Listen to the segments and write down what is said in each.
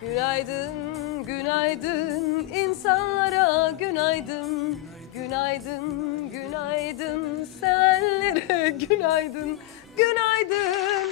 Günaydın, günaydın insanlara günaydın. Günaydın, günaydın sevenlere günaydın, günaydın.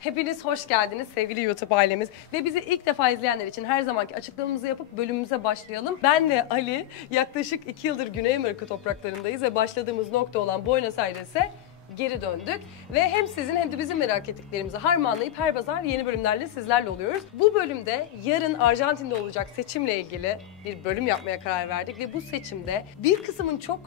Hepiniz hoş geldiniz sevgili YouTube ailemiz. Ve bizi ilk defa izleyenler için her zamanki açıklamamızı yapıp bölümümüze başlayalım. Ben ve Ali yaklaşık 2 yıldır Güney Amerika topraklarındayız ve başladığımız nokta olan Buenos Aires'e geri döndük. Ve hem sizin hem de bizim merak ettiklerimizi harmanlayıp her pazar yeni bölümlerle sizlerle oluyoruz. Bu bölümde yarın Arjantin'de olacak seçimle ilgili bir bölüm yapmaya karar verdik. Ve bu seçimde bir kısmın çok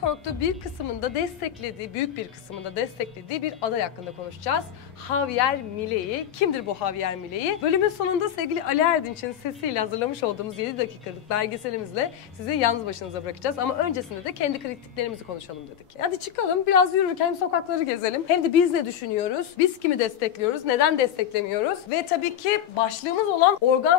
korktuğu, bir kısmının da desteklediği, büyük bir kısmının da desteklediği bir aday hakkında konuşacağız. Javier Milei. Kimdir bu Javier Milei? Bölümün sonunda sevgili Ali Erdinç'in sesiyle hazırlamış olduğumuz 7 dakikalık belgeselimizle sizi yalnız başınıza bırakacağız. Ama öncesinde de kendi kritiklerimizi konuşalım dedik. Hadi çıkalım, biraz yürürken sokakları gezelim. Hem de biz ne düşünüyoruz? Biz kimi destekliyoruz? Neden desteklemiyoruz? Ve tabii ki başlığımız olan organ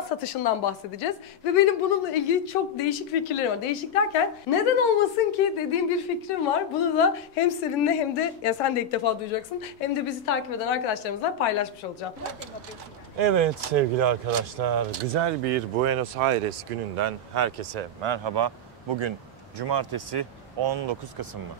satışından bahsedeceğiz. Ve benim bununla ilgili çok değişik fikirlerim var. Değişik derken neden olmasın ki dediğim bir fikrim var. Bunu da hem seninle hem de ya sen de ilk defa duyacaksın. Hem de bizi takip eden arkadaşlarımızla paylaşmış olacağım. Evet sevgili arkadaşlar, güzel bir Buenos Aires gününden herkese merhaba. Bugün cumartesi 19 Kasım mı?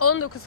19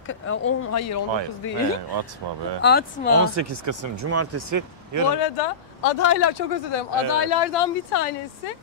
değil. Atma be. Atma. 18 Kasım cumartesi. Yarın... Bu arada adaylar, çok özür dilerim. Evet. Adaylardan bir tanesi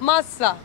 Massa.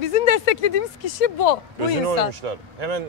Bizim desteklediğimiz kişi bu Gözünü insan. Oymuşlar. Hemen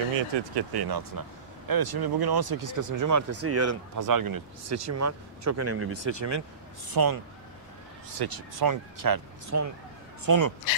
emniyeti etiketleyin altına. Evet, şimdi bugün 18 Kasım cumartesi, yarın pazar günü seçim var. Çok önemli bir seçimin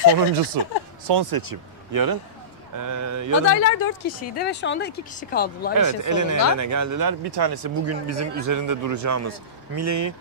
sonuncusu, son seçim yarın. Yarın... Adaylar 4 kişiydi ve şu anda 2 kişi kaldılar işin sonunda. Evet, elene geldiler. Bir tanesi bugün bizim üzerinde duracağımız Milei,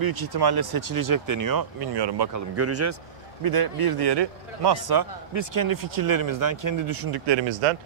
büyük ihtimalle seçilecek deniyor. Bilmiyorum, bakalım, göreceğiz. Bir diğeri Massa. Biz kendi fikirlerimizden, kendi düşündüklerimizden,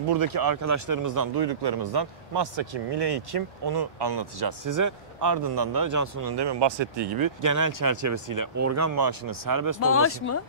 buradaki arkadaşlarımızdan, duyduklarımızdan Massa kim, Milei kim onu anlatacağız size. Ardından da Cansu'nun demin bahsettiği gibi genel çerçevesiyle organ bağışının serbest olması... Bağış mı?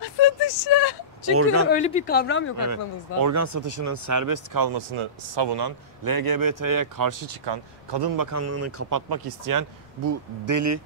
Satışı. Çünkü öyle bir kavram yok aklımızda. Organ satışının serbest kalmasını savunan, LGBT'ye karşı çıkan, Kadın Bakanlığı'nı kapatmak isteyen bu deli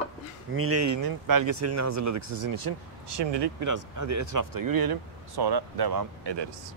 Milei'nin belgeselini hazırladık sizin için. Şimdilik biraz hadi etrafta yürüyelim, sonra devam ederiz.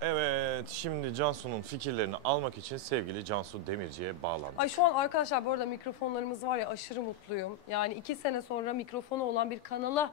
Evet, şimdi Cansu'nun fikirlerini almak için sevgili Cansu Demirci'ye bağlandık. Ay şu an arkadaşlar bu arada mikrofonlarımız var ya, aşırı mutluyum. Yani 2 sene sonra mikrofonu olan bir kanala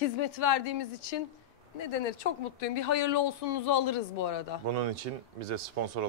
hizmet verdiğimiz için ne denir, çok mutluyum. Bir hayırlı olsununuzu alırız bu arada. Bunun için bize sponsor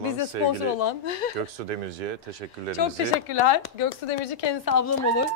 olan Göksu Demirci'ye teşekkürlerimizi... Çok teşekkürler. Göksu Demirci kendisi ablam olur.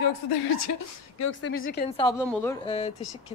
Göksu Demirci kendisi ablam olur.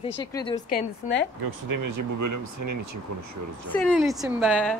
Teşekkür ediyoruz kendisine. Göksu Demirci, bu bölüm senin için konuşuyoruz canım. Senin için be.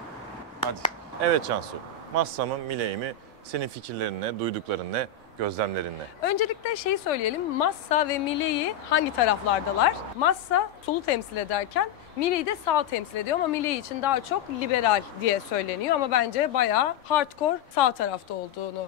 Hadi. Evet Cansu, Massa mı Milei mi? Senin fikirlerin ne, duydukların ne, gözlemlerin ne? Öncelikle şeyi söyleyelim. Massa ve Milei hangi taraflardalar? Massa solu temsil ederken Milei de sağ temsil ediyor ama Milei için daha çok liberal diye söyleniyor ama bence bayağı hardcore sağ tarafta olduğunu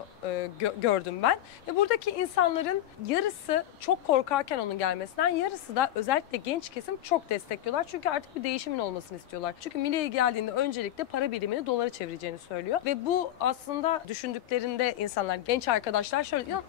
gördüm ben. Ve buradaki insanların yarısı çok korkarken onun gelmesinden, yarısı da özellikle genç kesim çok destekliyorlar. Çünkü artık bir değişimin olmasını istiyorlar. Çünkü Milei geldiğinde öncelikle para birimini dolara çevireceğini söylüyor. Ve bu aslında düşündüklerinde insanlar, genç arkadaşlar şöyle diyor.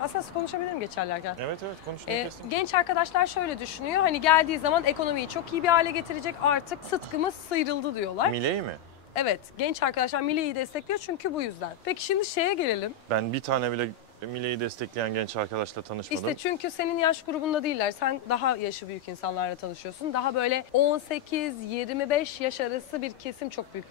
Aslında konuşabilirim geçerlerken. Evet konuş. Genç arkadaşlar şöyle düşünüyor. Hani geldiği zaman ekonomiyi çok iyi bir hale getirecek, artık sıtkımız sıyrıldı diyorlar. Milei mi? Evet, genç arkadaşlar Milei'yi destekliyor çünkü bu yüzden. Peki şimdi şeye gelelim. Ben bir tane bile Milei'yi destekleyen genç arkadaşla tanışmadım. İşte çünkü senin yaş grubunda değiller. Sen daha yaşı büyük insanlarla tanışıyorsun. Daha böyle 18-25 yaş arası bir kesim çok büyük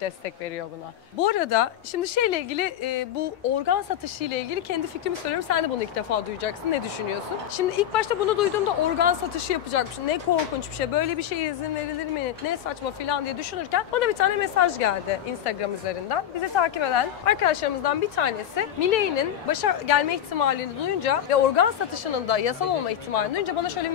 destek veriyor buna. Bu arada şimdi şeyle ilgili, bu organ satışı ile ilgili kendi fikrimi söylüyorum. Sen de bunu ilk defa duyacaksın. Ne düşünüyorsun? Şimdi ilk başta bunu duyduğumda organ satışı yapacakmışım. Ne korkunç bir şey. Böyle bir şeye izin verilir mi? Ne saçma falan diye düşünürken bana bir tane mesaj geldi Instagram üzerinden. Bizi takip eden arkadaşlarımızdan bir tanesi Milei'nin başa gelme ihtimalini duyunca ve organ satışının da yasal olma ihtimalini duyunca bana şöyle bir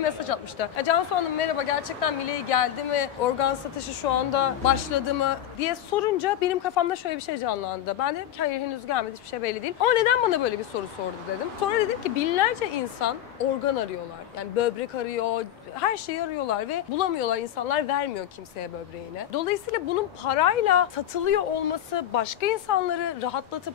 mesaj atmıştı. Cansu Hanım merhaba, gerçekten Milei geldi mi? Organ satışı şu anda başladı mı? Diye sorunca benim kafamda şöyle bir şey canlandı. Ben dedim ki hayır, henüz gelmedi, hiçbir şey belli değil. Ama neden bana böyle bir soru sordu dedim. Sonra dedim ki binlerce insan organ arıyorlar. Yani böbrek arıyor, her şeyi arıyorlar ve bulamıyorlar. İnsanlar vermiyor kimseye böbreğini. Dolayısıyla bunun parayla satılıyor olması başka insanları rahatlatıp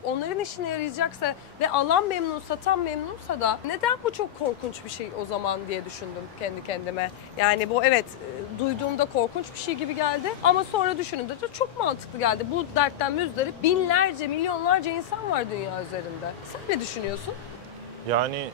onların işine yarayacaksa ve alan memnun, satan memnunsa da neden bu çok korkunç bir şey o zaman diye düşündüm kendi kendime. Yani bu evet duyduğumda korkunç bir şey gibi geldi ama sonra düşününce de çok mantıklı geldi. Bu dertten müzdarip binlerce, milyonlarca insan var dünya üzerinde. Sen ne düşünüyorsun? Yani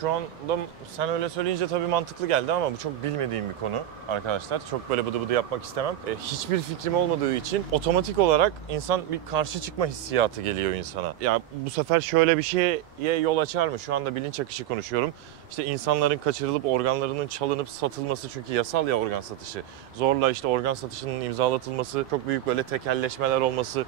şu anda sen öyle söyleyince tabii mantıklı geldi ama bu çok bilmediğim bir konu arkadaşlar. Çok böyle bıdı bıdı yapmak istemem. Hiçbir fikrim olmadığı için otomatik olarak insan bir karşı çıkma hissiyatı geliyor insana. Ya bu sefer şöyle bir şeye yol açar mı? Şu anda bilinç akışı konuşuyorum. İşte insanların kaçırılıp organlarının çalınıp satılması, çünkü yasal ya organ satışı. Zorla işte organ satışının imzalatılması, çok büyük böyle tekelleşmeler olması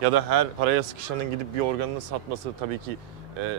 ya da her paraya sıkışanın gidip bir organını satması tabii ki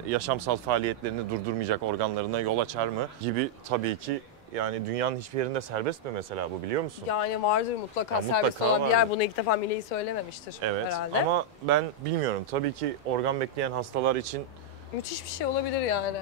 yaşamsal faaliyetlerini durdurmayacak, organlarına yol açar mı gibi tabii ki. Yani dünyanın hiçbir yerinde serbest mi mesela bu, biliyor musun? Yani vardır mutlaka, Ya serbest mutlaka olan bir yer. vardır. Bunu ilk defa Mile'yi söylememiştir Evet herhalde. ama ben bilmiyorum. Tabii ki organ bekleyen hastalar için Müthiş bir şey olabilir yani.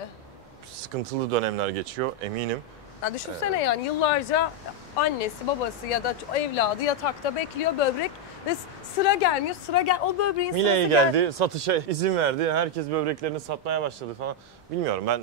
sıkıntılı dönemler geçiyor eminim. Ya düşünsene yani yıllarca annesi, babası ya da evladı yatakta bekliyor böbrek ve sıra gelmiyor. O böbreğin Mile'ye sırası geldi, satışa izin verdi. Herkes böbreklerini satmaya başladı falan. Bilmiyorum, ben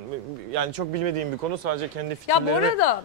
yani çok bilmediğim bir konu, sadece kendi Ya fikirlerimi... bu arada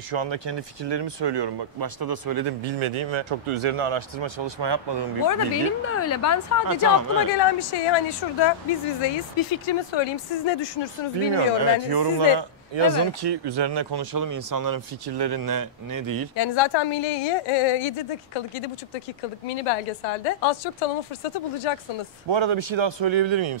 şu anda kendi fikirlerimi söylüyorum. Bak başta da söyledim, bilmediğim ve çok da üzerine araştırma çalışma yapmadığım bir bu arada bilgi. benim de öyle. Ben sadece tamam, aklıma evet. gelen bir şeyi hani şurada biz bizeyiz. Bir fikrimi söyleyeyim. Siz ne düşünürsünüz bilmiyorum. Evet, Yani yorumlara yazın Evet. ki üzerine konuşalım, insanların fikirleri ne değil. Yani zaten Mile'yi 7 dakikalık, 7,5 dakikalık mini belgeselde az çok tanıma fırsatı bulacaksınız. Bu arada bir şey daha söyleyebilir miyim?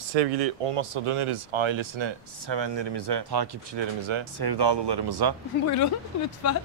Sevgili Olmazsa Döneriz ailesine, sevenlerimize, takipçilerimize, sevdalılarımıza. Buyurun lütfen.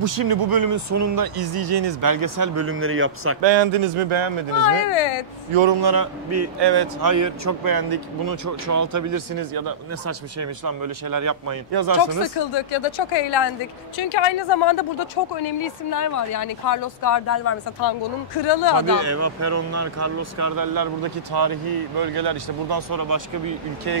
Bu bölümün sonunda izleyeceğiniz belgesel bölümleri yapsak. Beğendiniz mi, beğenmediniz mi? Evet. Yorumlara bir evet, hayır, çok beğendik, bunu çoğaltabilirsiniz ya da ne saçma şeymiş lan, böyle şeyler yapmayın yazarsanız. Çok sıkıldık ya da çok eğlendik. Çünkü aynı zamanda burada çok önemli isimler var. Yani Carlos Gardel var mesela, tangonun kralı Tabii adam. Eva Peron'lar, Carlos Gardel'ler, buradaki tarihi bölgeler. İşte buradan sonra başka bir ülkeye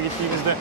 gittiğimizde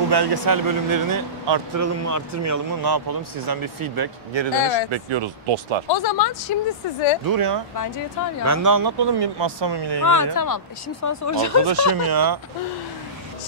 bu belgesel bölümlerini arttıralım mı, arttırmayalım mı, ne yapalım? Sizden bir feedback, geri dönüş Evet. bekliyoruz dostlar. O zaman şimdi size... Dur ya, Bence yeter ya. ben de anlatmadım Massamo Mine'yi Ha ya. tamam. Şimdi sana soracağım. Arkadaşım ya.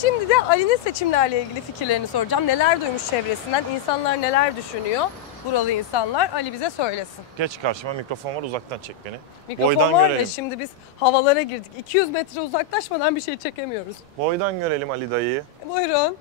Şimdi de Ali'nin seçimlerle ilgili fikirlerini soracağım. Neler duymuş çevresinden, insanlar neler düşünüyor? Buralı insanlar. Ali bize söylesin. Geç karşıma, mikrofon var, uzaktan çek beni. Mikrofon Boydan var görelim. ya, şimdi biz havalara girdik. 200 metre uzaklaşmadan bir şey çekemiyoruz. Boydan görelim Ali dayıyı. Buyurun.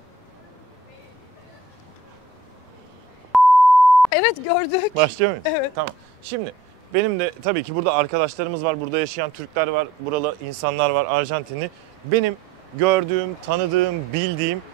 Evet gördük. Başlıyor muyuz? Evet. Tamam. Şimdi benim de tabii ki burada arkadaşlarımız var, burada yaşayan Türkler var, buralı insanlar var, Arjantinli. Benim gördüğüm, tanıdığım,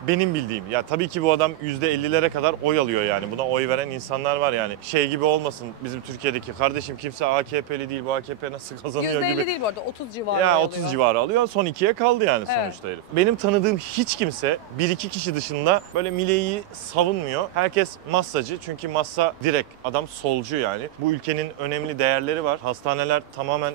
benim bildiğim. Ya tabii ki bu adam %50'lere kadar oy alıyor yani. Buna oy veren insanlar var yani. Şey gibi olmasın bizim Türkiye'deki, kardeşim kimse AKP'li değil, bu AKP nasıl kazanıyor %50 gibi. değil bu arada, 30 civarı Ya alıyor. 30 civarı alıyor. Son ikiye kaldı yani Evet. sonuçta herif. Benim tanıdığım hiç kimse, bir iki kişi dışında böyle Milei'yi savunmuyor. Herkes massacı, çünkü massa direkt adam solcu yani. Bu ülkenin önemli değerleri var. Hastaneler tamamen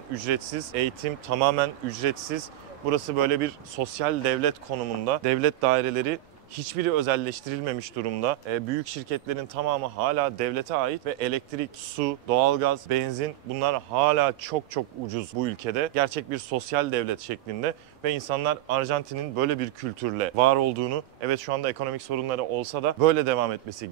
ücretsiz, eğitim tamamen ücretsiz. Burası böyle bir sosyal devlet konumunda. Devlet daireleri hiçbiri özelleştirilmemiş durumda. Büyük şirketlerin tamamı hala devlete ait ve elektrik, su, doğalgaz, benzin, bunlar hala çok ucuz bu ülkede. Gerçek bir sosyal devlet şeklinde ve insanlar Arjantin'in böyle bir kültürle var olduğunu, evet şu anda ekonomik sorunları olsa da böyle devam etmesi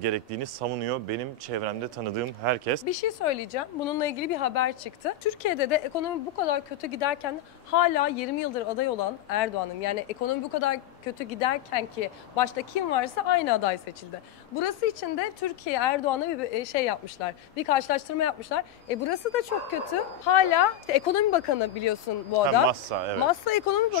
gerektiğini savunuyor benim çevremde tanıdığım herkes. Bir şey söyleyeceğim. Bununla ilgili bir haber çıktı. Türkiye'de de ekonomi bu kadar kötü giderken hala 20 yıldır aday olan Erdoğan'ın, yani ekonomi bu kadar kötü giderken ki başta kim varsa aynı aday seçildi. Burası için de Türkiye Erdoğan'a bir şey yapmışlar. Bir karşılaştırma yapmışlar. Burası da çok kötü. Hala işte Ekonomi Bakanı biliyorsun bu adam. Massa, evet. Massa Ekonomi Bakanı.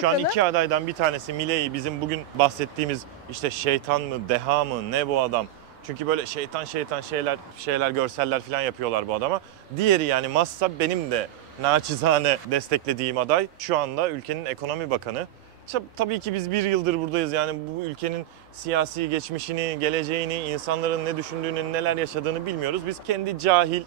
Şu an iki adaydan bir tanesi Milei, bizim bugün bahsettiğimiz işte şeytan mı, deha mı, ne bu adam? Çünkü böyle şeytan şeyler, görseller falan yapıyorlar bu adama. Diğeri yani Massa, benim de naçizane desteklediğim aday. Şu anda ülkenin ekonomi bakanı. İşte tabii ki biz bir yıldır buradayız, yani bu ülkenin siyasi geçmişini, geleceğini, insanların ne düşündüğünü, neler yaşadığını bilmiyoruz. Biz kendi cahil,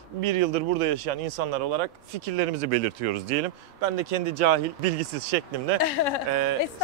bir yıldır burada yaşayan insanlar olarak fikirlerimizi belirtiyoruz diyelim. Ben de kendi cahil, bilgisiz şeklimde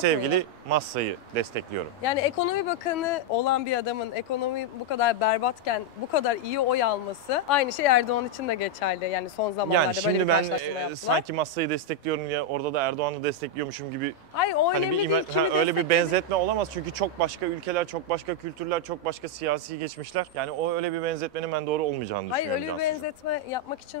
sevgili Massa'yı destekliyorum. Yani ekonomi bakanı olan bir adamın ekonomi bu kadar berbatken bu kadar iyi oy alması, aynı şey Erdoğan için de geçerli. Yani son zamanlarda Yani böyle şimdi bir ben karşılaştırma yaptılar. sanki Massa'yı destekliyorum ya orada da Erdoğan'ı destekliyormuşum gibi. Hayır, o Hani önemli değil. Kimi öyle bir benzetme olamaz çünkü çok başka ülkeler, çok başka kültürler, çok başka siyasi geçmişler. Yani o öyle bir benzetmenin ben doğru olmayacağını Hayır, düşünüyorum. öyle bir benzetme yapmak için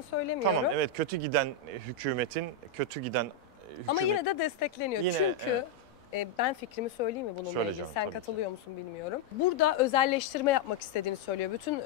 söylemiyorum. Tamam, evet, kötü giden hükümetin, kötü giden hükümet. Ama yine de destekleniyor. Yine, Çünkü evet. Ben fikrimi söyleyeyim mi bununla ilgili? Sen tabii katılıyor musun bilmiyorum. Burada özelleştirme yapmak istediğini söylüyor. Bütün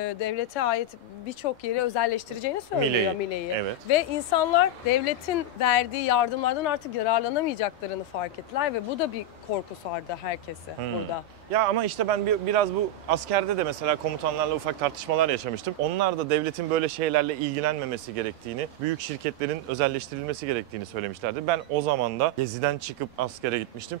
devlete ait birçok yeri özelleştireceğini söylüyor Milei. Evet. Ve insanlar devletin verdiği yardımlardan artık yararlanamayacaklarını fark ettiler ve bu da bir korku sardı herkese burada. Ya ama işte ben biraz bu askerde de mesela komutanlarla ufak tartışmalar yaşamıştım. Onlar da devletin böyle şeylerle ilgilenmemesi gerektiğini, büyük şirketlerin özelleştirilmesi gerektiğini söylemişlerdi. Ben o zaman da Gezi'den çıkıp askere gitmiştim.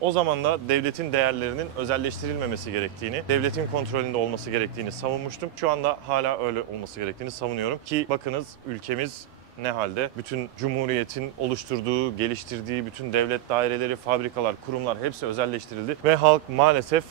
O zaman da devletin değerlerinin özelleştirilmemesi gerektiğini, devletin kontrolünde olması gerektiğini savunmuştum. Şu anda hala öyle olması gerektiğini savunuyorum ki bakınız ülkemiz ne halde? Bütün Cumhuriyet'in oluşturduğu, geliştirdiği bütün devlet daireleri, fabrikalar, kurumlar hepsi özelleştirildi. Ve halk maalesef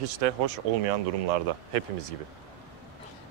hiç de hoş olmayan durumlarda. Hepimiz gibi.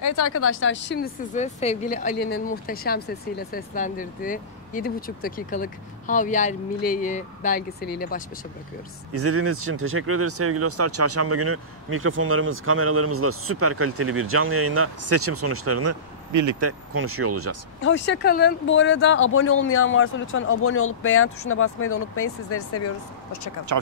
Evet arkadaşlar, şimdi sizi sevgili Ali'nin muhteşem sesiyle seslendirdiği 7,5 dakikalık Javier Milei belgeseliyle baş başa bırakıyoruz. İzlediğiniz için teşekkür ederiz sevgili dostlar. Çarşamba günü mikrofonlarımız, kameralarımızla süper kaliteli bir canlı yayında seçim sonuçlarını birlikte konuşuyor olacağız. Hoşça kalın. Bu arada abone olmayan varsa lütfen abone olup beğen tuşuna basmayı da unutmayın. Sizleri seviyoruz. Hoşça kalın. Ciao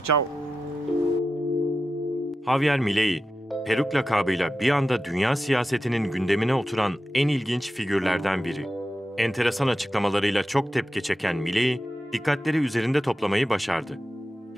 ciao. Javier Milei, peruk lakabıyla bir anda dünya siyasetinin gündemine oturan en ilginç figürlerden biri. Enteresan açıklamalarıyla çok tepki çeken Milei, dikkatleri üzerinde toplamayı başardı.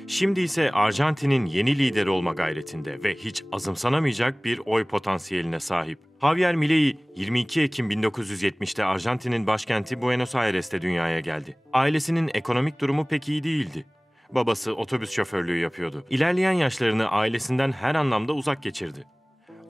Şimdi ise Arjantin'in yeni lideri olma gayretinde ve hiç azımsanamayacak bir oy potansiyeline sahip. Javier Milei, 22 Ekim 1970'te Arjantin'in başkenti Buenos Aires'te dünyaya geldi. Ailesinin ekonomik durumu pek iyi değildi. Babası otobüs şoförlüğü yapıyordu. İlerleyen yaşlarını ailesinden her anlamda uzak geçirdi.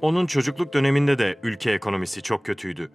Onun çocukluk döneminde de ülke ekonomisi çok kötüydü.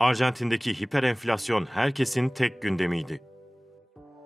Arjantin'deki hiperenflasyon herkesin tek gündemiydi.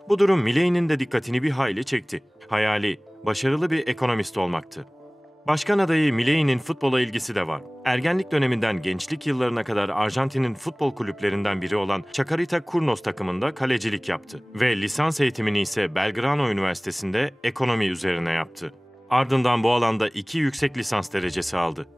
Bu durum Milei'nin de dikkatini bir hayli çekti. Hayali, başarılı bir ekonomist olmaktı. Başkan adayı Milei'nin futbola ilgisi de var. Ergenlik döneminden gençlik yıllarına kadar Arjantin'in futbol kulüplerinden biri olan Chacarita Curnos takımında kalecilik yaptı. Ve lisans eğitimini ise Belgrano Üniversitesi'nde ekonomi üzerine yaptı. Ardından bu alanda 2 yüksek lisans derecesi aldı.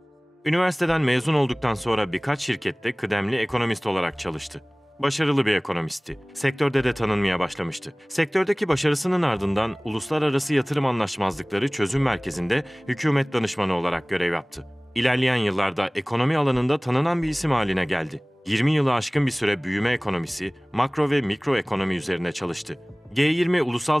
Üniversiteden mezun olduktan sonra birkaç şirkette kıdemli ekonomist olarak çalıştı. Başarılı bir ekonomisti. Sektörde de tanınmaya başlamıştı. Sektördeki başarısının ardından Uluslararası Yatırım Anlaşmazlıkları Çözüm Merkezi'nde hükümet danışmanı olarak görev yaptı. İlerleyen yıllarda ekonomi alanında tanınan bir isim haline geldi. 20 yılı aşkın bir süre büyüme ekonomisi, makro ve mikro ekonomi üzerine çalıştı. G20 Ulusal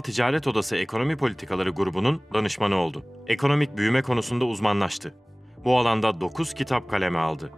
Ticaret Odası Ekonomi Politikaları grubunun danışmanı oldu. Ekonomik büyüme konusunda uzmanlaştı. Bu alanda 9 kitap kaleme aldı.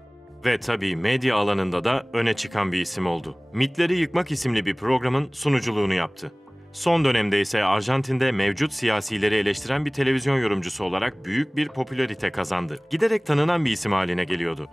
Ve tabii medya alanında da öne çıkan bir isim oldu. Mitleri Yıkmak isimli bir programın sunuculuğunu yaptı. Son dönemde ise Arjantin'de mevcut siyasileri eleştiren bir televizyon yorumcusu olarak büyük bir popülarite kazandı. Giderek tanınan bir isim haline geliyordu.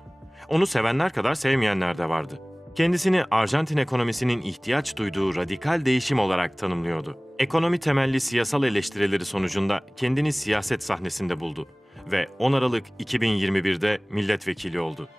Onu sevenler kadar sevmeyenler de vardı. Kendisini Arjantin ekonomisinin ihtiyaç duyduğu radikal değişim olarak tanımlıyordu. Ekonomi temelli siyasal eleştirileri sonucunda kendini siyaset sahnesinde buldu ve 10 Aralık 2021'de milletvekili oldu.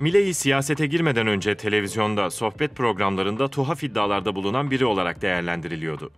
Milei siyasete girmeden önce televizyonda, sohbet programlarında tuhaf iddialarda bulunan biri olarak değerlendiriliyordu.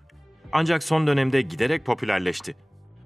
Ancak son dönemde giderek popülerleşti.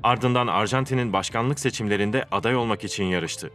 Ardından Arjantin'in başkanlık seçimlerinde aday olmak için yarıştı.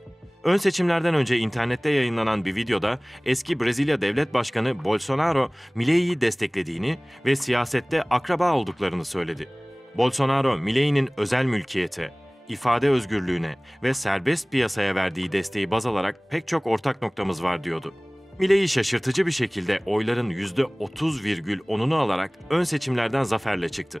Ön seçimlerden önce internette yayınlanan bir videoda eski Brezilya Devlet Başkanı Bolsonaro, Milei'yi desteklediğini ve siyasette akraba olduklarını söyledi. Bolsonaro, Milei'nin özel mülkiyete, ifade özgürlüğüne ve serbest piyasaya verdiği desteği baz alarak pek çok ortak noktamız var diyordu. Milei şaşırtıcı bir şekilde oyların %30,10'unu alarak ön seçimlerden zaferle çıktı.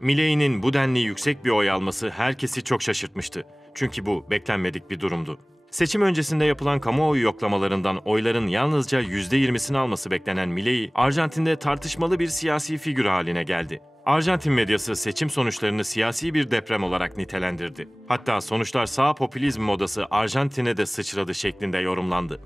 Milei'nin bu denli yüksek bir oy alması herkesi çok şaşırtmıştı. Çünkü bu beklenmedik bir durumdu. Seçim öncesinde yapılan kamuoyu yoklamalarından oyların yalnızca %20'sini alması beklenen Milei, Arjantin'de tartışmalı bir siyasi figür haline geldi. Arjantin medyası seçim sonuçlarını siyasi bir deprem olarak nitelendirdi. Hatta sonuçlar sağ popülizm modası Arjantin'e de sıçradı şeklinde yorumlandı.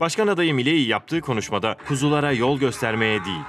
Başkan adayı Milei yaptığı konuşmada kuzulara yol göstermeye değil,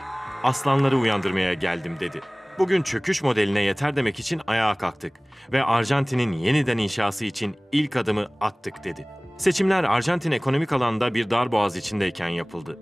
aslanları uyandırmaya geldim dedi. Bugün çöküş modeline yeter demek için ayağa kalktık ve Arjantin'in yeniden inşası için ilk adımı attık dedi. Seçimler Arjantin ekonomik alanda bir darboğaz içindeyken yapıldı.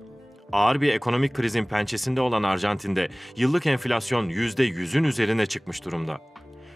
Ağır bir ekonomik krizin pençesinde olan Arjantin'de yıllık enflasyon %100'ün üzerine çıkmış durumda.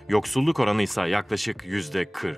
Yoksulluk oranı ise yaklaşık %40.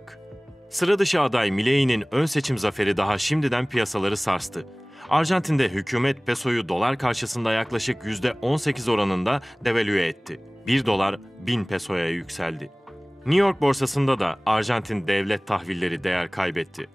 Sıra dışı aday Milei'nin ön seçim zaferi daha şimdiden piyasaları sarstı. Arjantin'de hükümet pesoyu dolar karşısında yaklaşık %18 oranında devalüe etti. 1 dolar 1000 pesoya yükseldi. New York borsasında da Arjantin devlet tahvilleri değer kaybetti.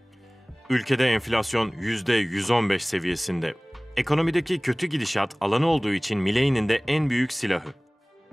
Ülkede enflasyon %115 seviyesinde. Ekonomideki kötü gidişat alanı olduğu için Milei'nin de en büyük silahı.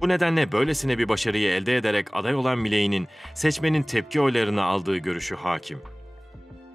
Bu nedenle böylesine bir başarıyı elde ederek aday olan Milei'nin seçmenin tepki oylarını aldığı görüşü hakim.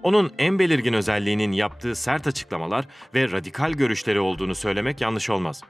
Onun en belirgin özelliğinin yaptığı sert açıklamalar ve radikal görüşleri olduğunu söylemek yanlış olmaz.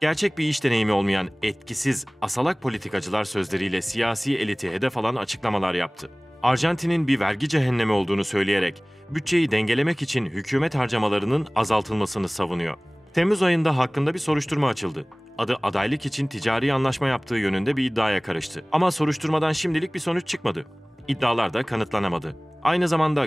Gerçek bir iş deneyimi olmayan etkisiz, asalak politikacılar sözleriyle siyasi eliti hedef alan açıklamalar yaptı. Arjantin'in bir vergi cehennemi olduğunu söyleyerek bütçeyi dengelemek için hükümet harcamalarının azaltılmasını savunuyor. Temmuz ayında hakkında bir soruşturma açıldı. Adı adaylık için ticari anlaşma yaptığı yönünde bir iddiaya karıştı. Ama soruşturmadan şimdilik bir sonuç çıkmadı. İddialar da kanıtlanamadı. Aynı zamanda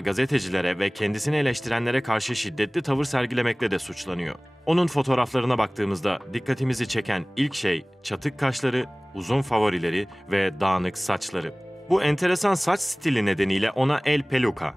gazetecilere ve kendisini eleştirenlere karşı şiddetli tavır sergilemekle de suçlanıyor. Onun fotoğraflarına baktığımızda dikkatimizi çeken ilk şey çatık kaşları, uzun favorileri ve dağınık saçları. Bu enteresan saç stili nedeniyle ona el peluca,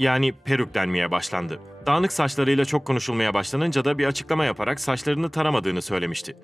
yani peruk denmeye başlandı. Dağınık saçlarıyla çok konuşulmaya başlanınca da bir açıklama yaparak saçlarını taramadığını söylemişti.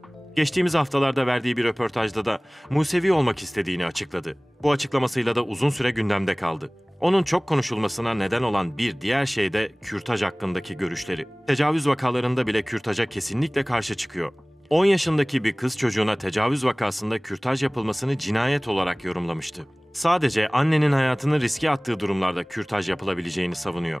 Geçtiğimiz haftalarda verdiği bir röportajda da Musevi olmak istediğini açıkladı. Bu açıklamasıyla da uzun süre gündemde kaldı. Onun çok konuşulmasına neden olan bir diğer şey de kürtaj hakkındaki görüşleri. Tecavüz vakalarında bile kürtaja kesinlikle karşı çıkıyor. 10 yaşındaki bir kız çocuğuna tecavüz vakasında kürtaj yapılmasını cinayet olarak yorumlamıştı. Sadece annenin hayatını riske attığı durumlarda kürtaj yapılabileceğini savunuyor.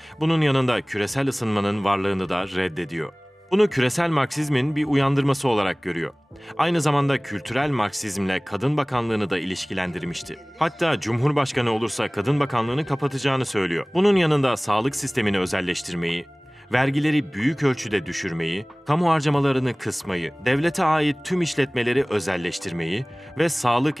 Bunun yanında küresel ısınmanın varlığını da reddediyor. Bunu küresel Marksizmin bir uyandırması olarak görüyor. Aynı zamanda kültürel Marksizmle Kadın Bakanlığı'nı da ilişkilendirmişti. Hatta Cumhurbaşkanı olursa Kadın Bakanlığı'nı kapatacağını söylüyor. Bunun yanında sağlık sistemini özelleştirmeyi, vergileri büyük ölçüde düşürmeyi, kamu harcamalarını kısmayı, devlete ait tüm işletmeleri özelleştirmeyi ve sağlık,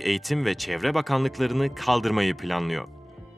eğitim ve çevre bakanlıklarını kaldırmayı planlıyor.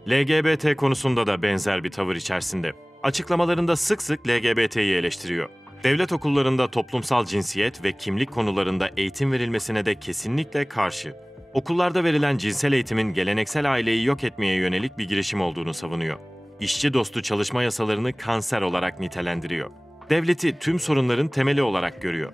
LGBT konusunda da benzer bir tavır içerisinde. Açıklamalarında sık sık LGBT'yi eleştiriyor. Devlet okullarında toplumsal cinsiyet ve kimlik konularında eğitim verilmesine de kesinlikle karşı. Okullarda verilen cinsel eğitimin geleneksel aileyi yok etmeye yönelik bir girişim olduğunu savunuyor. İşçi dostu çalışma yasalarını kanser olarak nitelendiriyor. Devleti tüm sorunların temeli olarak görüyor.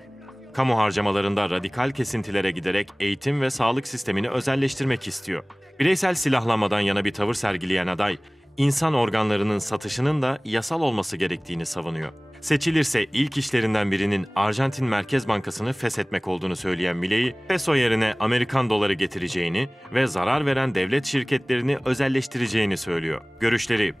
Kamu harcamalarında radikal kesintilere giderek eğitim ve sağlık sistemini özelleştirmek istiyor. Bireysel silahlanmadan yana bir tavır sergileyen aday, insan organlarının satışının da yasal olması gerektiğini savunuyor. Seçilirse ilk işlerinden birinin Arjantin Merkez Bankası'nı feshetmek olduğunu söyleyen Milei, peso yerine Amerikan doları getireceğini ve zarar veren devlet şirketlerini özelleştireceğini söylüyor. Görüşleri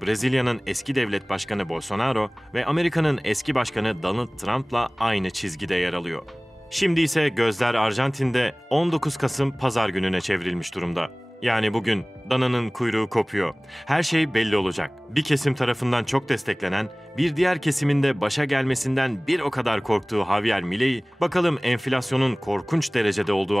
Brezilya'nın eski devlet başkanı Bolsonaro ve Amerika'nın eski başkanı Donald Trump'la aynı çizgide yer alıyor. Şimdi ise gözler Arjantin'de 19 Kasım Pazar gününe çevrilmiş durumda. Yani bugün dananın kuyruğu kopuyor. Her şey belli olacak. Bir kesim tarafından çok desteklenen, bir diğer kesimin de başa gelmesinden bir o kadar korktuğu Javier Milei, bakalım enflasyonun korkunç derecede olduğu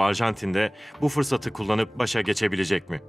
Arjantin'de bu fırsatı kullanıp başa geçebilecek mi?